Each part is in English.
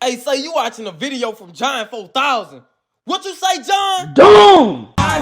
Hey, say you watching a video from John 4000. What you say, John? Doom! I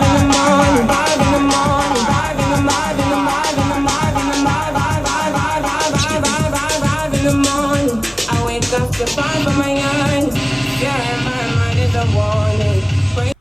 wake up to find my eyes. Yeah, my mind is a warning.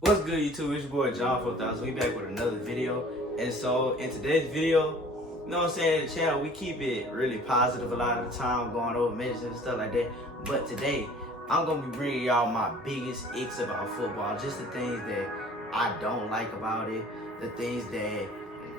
What's good, YouTube? It's your boy John 4000. We back with another video. And so in today's video, you know what I'm saying, the channel, we keep it really positive a lot of the time, going over measures and stuff like that. But today, I'm gonna be bringing y'all my biggest icks about football, just the things that I don't like about it, the things that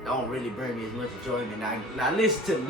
don't really bring me as much enjoyment. Now listen.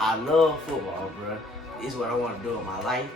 I love football, bro. It's what I want to do in my life,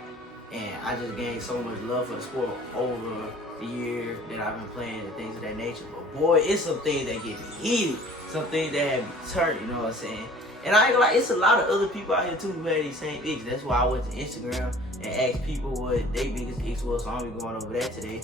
and I just gained so much love for the sport over the year that I've been playing and things of that nature. But boy, it's some things that get me heated, some things that have me turned, you know what I'm saying? And I ain't gonna lie, it's a lot of other people out here too who had these same icks. That's why I went to Instagram and asked people what their biggest icks was, so I'm gonna be going over that today.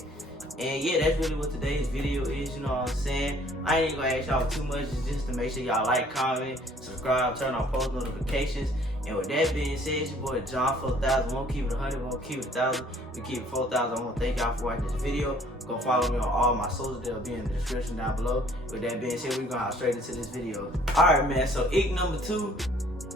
And yeah, that's really what today's video is, you know what I'm saying? I ain't gonna ask y'all too much, it's just to make sure y'all like, comment, subscribe, turn on post notifications. And with that being said, it's your boy John 4000. Won't keep it 100, won't keep it 1,000. We keep it 4,000. I want to thank y'all for watching this video. Go follow me on all my socials. They'll be in the description down below. With that being said, we're going to hop straight into this video. Alright, man. So, ick number 2.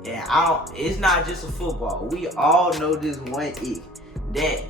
And it's not just a football. We all know this one ick. That,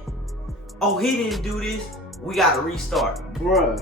oh, he didn't do this. We got to restart. Bruh.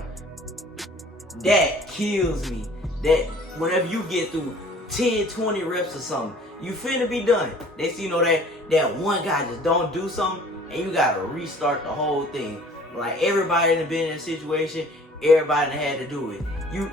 That kills me. That whenever you get through 10, 20 reps or something, you finna be done. Next thing you know, that one guy just don't do something and you gotta restart the whole thing. Like everybody that been in a situation, everybody that had to do it.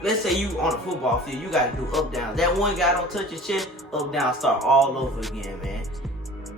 Let's say you on a football field, you gotta do up down. That one guy don't touch his chest, up down, start all over again, man.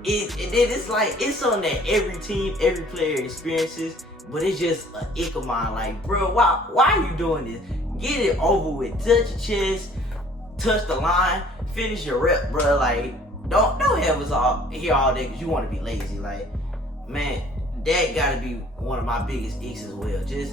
It's like, it's something that every team, every player experiences, but it's just an ick of mine. Like, bro, why are you doing this? Get it over with. Touch your chest, touch the line, finish your rep, bro. Like, don't have us all here all day because you want to be lazy. Like, man, that gotta be one of my biggest icks as well. Just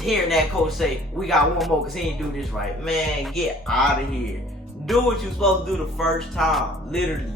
hearing that coach say, we got one more because he ain't do this right. Man, get out of here. Do what you're supposed to do the first time, literally.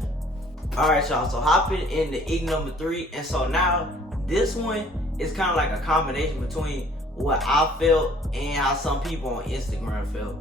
Alright, y'all, so hopping into ick number 3. And so now, this one is kind of like a combination between what I felt and how some people on Instagram felt.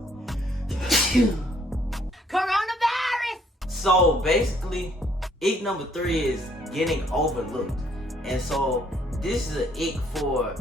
Coronavirus! So basically, ick number 3 is getting overlooked. And so this is an ick for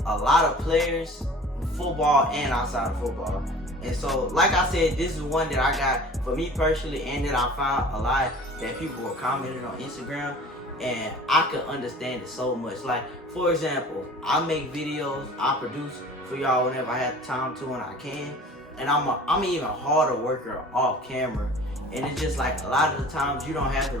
a lot of players, football and outside of football. And so, like I said, this is one that I got for me personally, and that I found a lot that people were commenting on Instagram, and I could understand it so much. Like, for example, I make videos, I produce for y'all whenever I have the time to and I can. And I'm even harder worker off camera. And it's just like a lot of the times you don't have the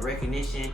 recognition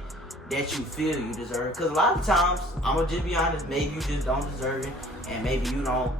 that you feel you deserve. Because a lot of times, I'm going to just be honest, maybe you just don't deserve it. And maybe you don't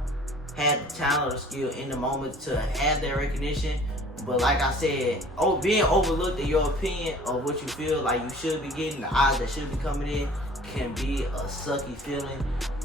have the talent or skill in the moment to have that recognition. But like I said, being overlooked in your opinion of what you feel like you should be getting, the odds that should be coming in, can be a sucky feeling.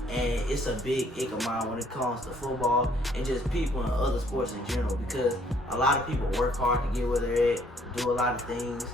And it's a big ick of mine when it comes to football and just people in other sports in general, because a lot of people work hard to get where they're at, do a lot of things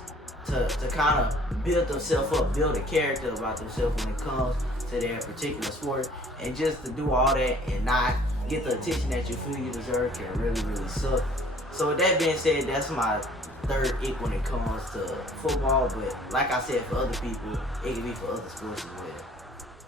to kind of build themselves up, build a character about themselves when it comes to their particular sport. And just to do all that and not get the attention that you feel you deserve can really, really suck. So with that being said, that's my third ick when it comes to football. But like I said, for other people, it can be for other sports as well.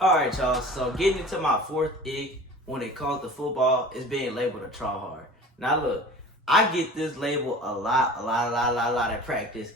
Alright, y'all, so getting into my fourth ick when it comes to football is being labeled a tryhard. Now look, I get this label a lot at practice.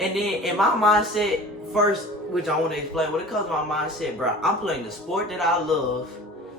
And then in my mindset, first, which I want to explain, when it comes to my mindset, bro, I'm playing the sport that I love,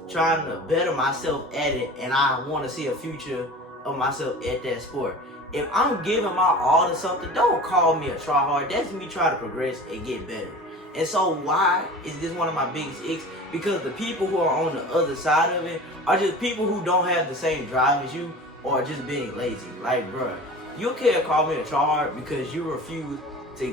trying to better myself at it, and I want to see a future of myself at that sport. If I'm giving my all to something, don't call me a tryhard. That's me trying to progress and get better. And so why is this one of my biggest icks? Because the people who are on the other side of it are just people who don't have the same drive as you, or just being lazy. Like, bruh, you can't call me a tryhard because you refuse to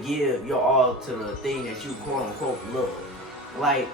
give your all to the thing that you quote unquote love. Like,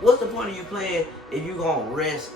what's the point of you playing if you gonna rest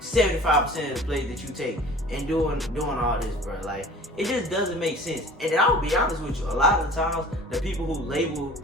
75% of the plays that you take and doing all this, bro? Like, it just doesn't make sense. And then I'll be honest with you, a lot of the times the people who label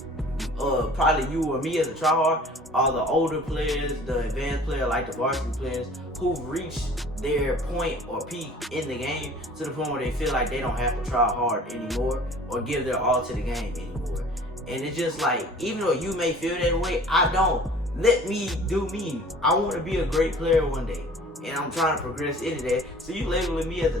probably you or me as a tryhard, are the older players, the advanced player like the varsity players who've reached their point or peak in the game to the point where they feel like they don't have to try hard anymore or give their all to the game anymore. And it's just like, even though you may feel that way, I don't. Let me do me. I want to be a great player one day, and I'm trying to progress into that. So you labeling me as a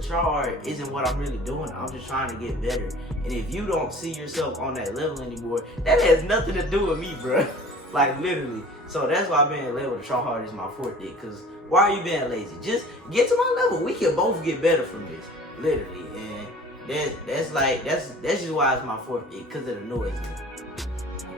tryhard isn't what I'm really doing. I'm just trying to get better. And if you don't see yourself on that level anymore, that has nothing to do with me, bro. Like, literally. So that's why being labeled a tryhard is my forte. Because why are you being lazy? Just get to my level. We can both get better from this, literally. And that's just why it's my forte, because it annoys me.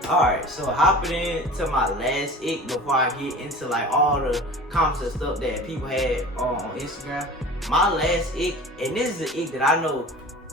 Alright, so hopping into my last ick before I get into like all the comments and stuff that people had on Instagram. My last ick, and this is an ick that I know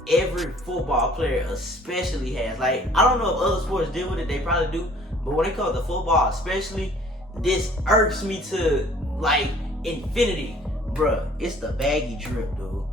every football player especially has. Like, I don't know if other sports deal with it, they probably do, but when it comes to football especially, this irks me to like infinity. Bruh, it's the baggy drip, dude.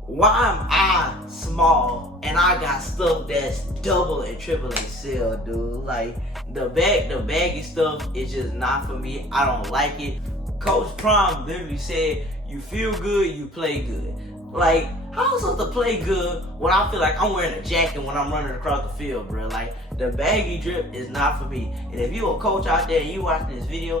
Why am I small and I got stuff that's double and triple XL, dude? Like, the baggy stuff is just not for me. I don't like it. Coach Prime literally said, you feel good, you play good. Like, how am I supposed to play good when I feel like I'm wearing a jacket when I'm running across the field, bro? Like, the baggy drip is not for me. And if you're a coach out there and you watching this video,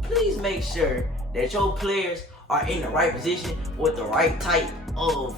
please make sure that your players are in the right position with the right type of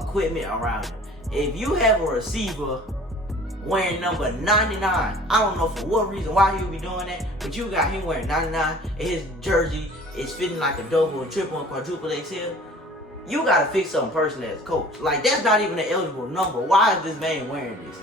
equipment around him. If you have a receiver wearing number 99, I don't know for what reason why he would be doing that, but you got him wearing 99 and his jersey is fitting like a double, triple, and quadruple XL, you gotta fix something personally as a coach. Like, that's not even an eligible number. Why is this man wearing this?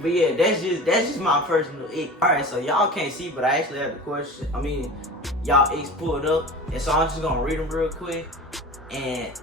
But yeah, that's just my personal ick. Alright, so y'all can't see, but I actually have the question. I mean, y'all icks pulled up, and so I'm just gonna read them real quick. And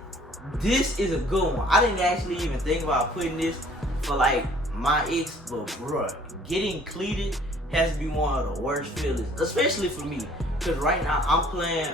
this is a good one. I didn't actually even think about putting this for like my icks, but bruh, getting cleated has to be one of the worst feelings, especially for me. Cause right now I'm playing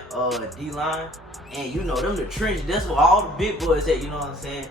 D-line, and you know them the trench. That's where all the big boys at. You know what I'm saying?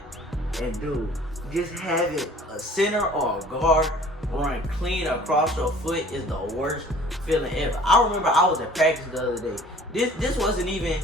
And dude, just having a center or a guard run clean across your foot is the worst feeling ever. I remember I was at practice the other day. This wasn't even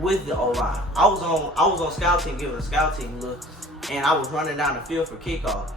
with the O-line. I was on scout team, giving a scout team look, and I was running down the field for kickoff.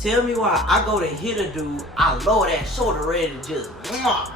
Tell me why I go to hit a dude, I lower that shoulder ready to just mwah.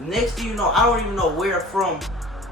Next thing you know, I don't even know where from,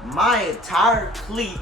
my entire cleat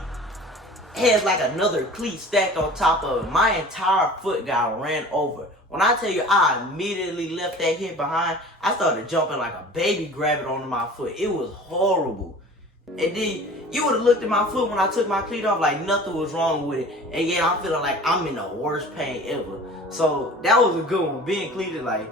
has like another cleat stacked on top of it. My entire foot got ran over. When I tell you I immediately left that hit behind, I started jumping like a baby grabbing onto my foot. It was horrible. And then you would have looked at my foot when I took my cleat off like nothing was wrong with it. And yeah, I'm feeling like I'm in the worst pain ever. So that was a good one. Being cleated, like,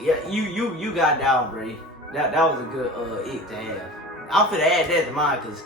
yeah, you got down, Brady. That was a good ick to have. I'm finna add that to mine because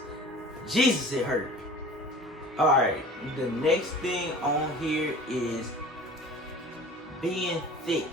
Jesus, it hurt. Alright, the next thing on here is being thick.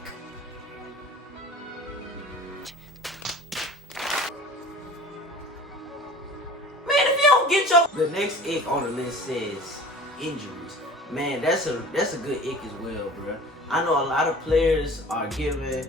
The next ick on the list says injuries. Man, that's a good ick as well, bro. I know a lot of players are giving,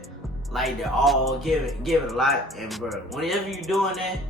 like, they're all giving a lot, and bro, whenever you're doing that,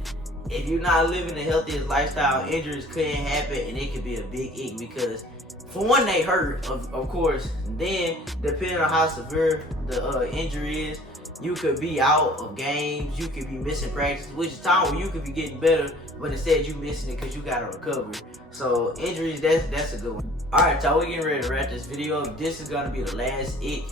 if you're not living the healthiest lifestyle, injuries can happen, and it could be a big ick because, for one, they hurt, of course. Then, depending on how severe the injury is, you could be out of games, you could be missing practice, which is time where you could be getting better, but instead you missing it because you gotta recover. So injuries, that's a good one. Alright, y'all, we're getting ready to wrap this video. This is gonna be the last ick.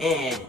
And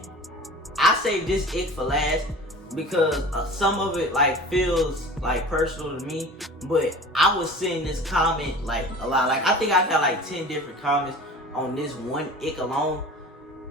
I saved this ick for last because some of it like feels like personal to me, but I was seeing this comment like a lot. Like, I think I got like 10 different comments on this one ick alone,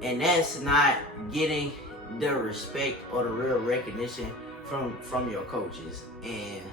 and that's not getting the respect or the real recognition from your coaches. And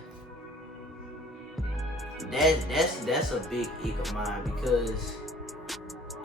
that's a big ick of mine because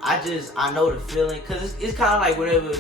I know the feeling, because it's kind of like whatever,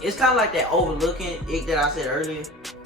it's kind of like that overlooking ick that I said earlier.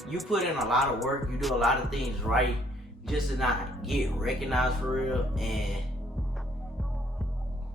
You put in a lot of work, you do a lot of things right just to not get recognized for real, and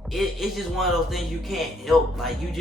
it's just one of those things you can't help. Like, you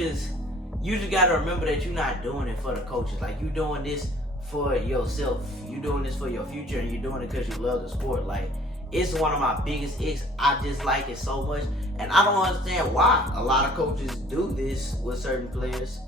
you just gotta remember that you're not doing it for the coaches. Like, you doing this for yourself. You doing this for your future, and you're doing it because you love the sport. Like, it's one of my biggest icks. I dislike it so much, and I don't understand why a lot of coaches do this with certain players,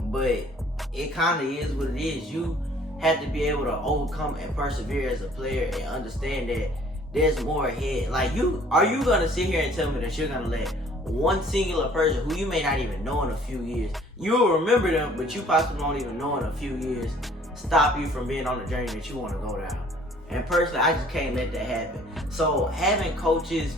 but it kind of is what it is. You have to be able to overcome and persevere as a player and understand that there's more ahead. Like, are you gonna sit here and tell me that you're gonna let one singular person who you may not even know in a few years, you'll remember them, but you possibly won't even know in a few years, stop you from being on the journey that you want to go down? And personally, I just can't let that happen. So having coaches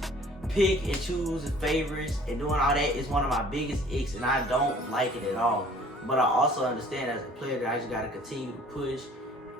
pick and choose favorites and doing all that is one of my biggest icks, and I don't like it at all. But I also understand as a player that I just gotta continue to push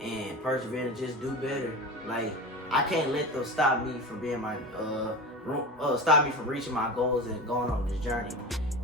and persevere and just do better. Like, I can't let them stop me from being stop me from reaching my goals and going on this journey.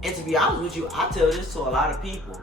And to be honest with you, I tell this to a lot of people.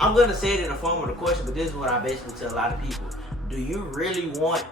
I'm gonna say it in the form of the question, but this is what I basically tell a lot of people. Do you really want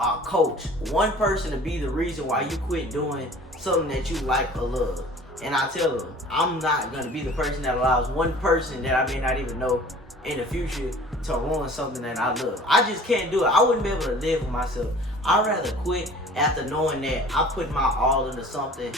a coach, one person, to be the reason why you quit doing something that you like or love? And I tell them, I'm not gonna be the person that allows one person that I may not even know in the future to ruin something that I love. I just can't do it. I wouldn't be able to live with myself. I'd rather quit after knowing that I put my all into something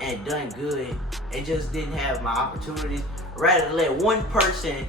and done good and just didn't have my opportunities, rather than let one person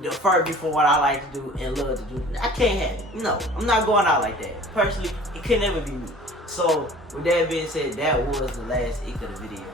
defer me from what I like to do and love to do. I can't have it. No, I'm not going out like that. Personally, it can never be me. So with that being said, that was the last ick of the video.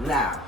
Now,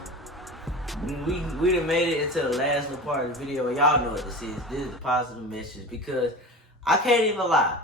we done made it into the last little part of the video, and y'all know what this is. This is the positive message, because I can't even lie.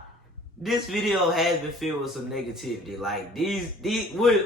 This video has been filled with some negativity. Like,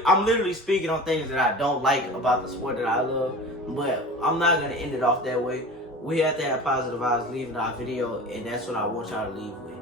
I'm literally speaking on things that I don't like about the sport that I love, but I'm not gonna end it off that way. We have to have positive vibes leaving our video, and that's what I want y'all to leave with.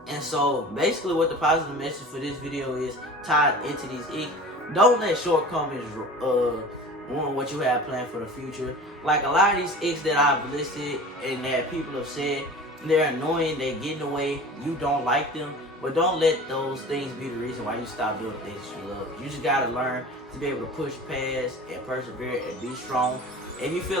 And so, basically what the positive message for this video is tied into these icks. Don't let shortcomings ruin what you have planned for the future. Like, a lot of these icks that I've listed and that people have said, they're annoying, they get in the way, you don't like them, but don't let those things be the reason why you stop doing things that you love. You just gotta learn to be able to push past and persevere and be strong. If you feel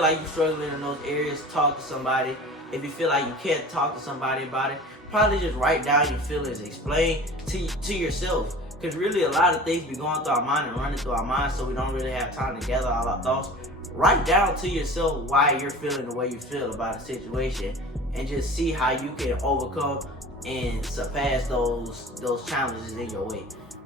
like you're struggling in those areas, talk to somebody. If you feel like you can't talk to somebody about it, probably just write down your feelings, explain to yourself. Because really, a lot of things be going through our mind and running through our mind, so we don't really have time to gather all our thoughts. Write down to yourself why you're feeling the way you feel about a situation, and just see how you can overcome and surpass those challenges in your way.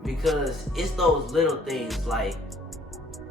Because it's those little things like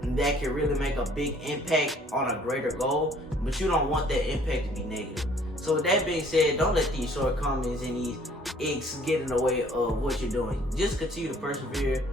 that can really make a big impact on a greater goal, but you don't want that impact to be negative. So with that being said, don't let these shortcomings and these icks get in the way of what you're doing. Just continue to persevere,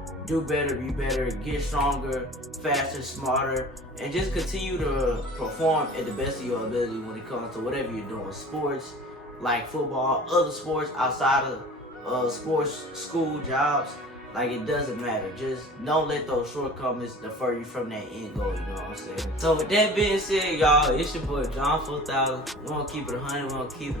do better, be better, get stronger, faster, smarter, and just continue to perform at the best of your ability when it comes to whatever you're doing. Sports, like football, other sports outside of sports, school, jobs, like, it doesn't matter. Just don't let those shortcomings defer you from that end goal, you know what I'm saying? So with that being said, y'all, it's your boy John 4000. We won't keep it 100, we won't keep it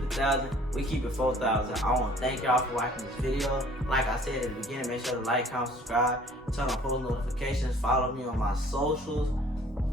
1,000. We keep it 4,000. I want to thank y'all for watching this video. Like I said at the beginning, make sure to like, comment, subscribe, turn on post notifications, follow me on my socials.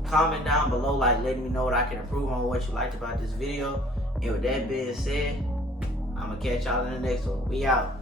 Comment down below, like, letting me know what I can improve on, what you liked about this video. And with that being said, I'm going to catch y'all in the next one. We out.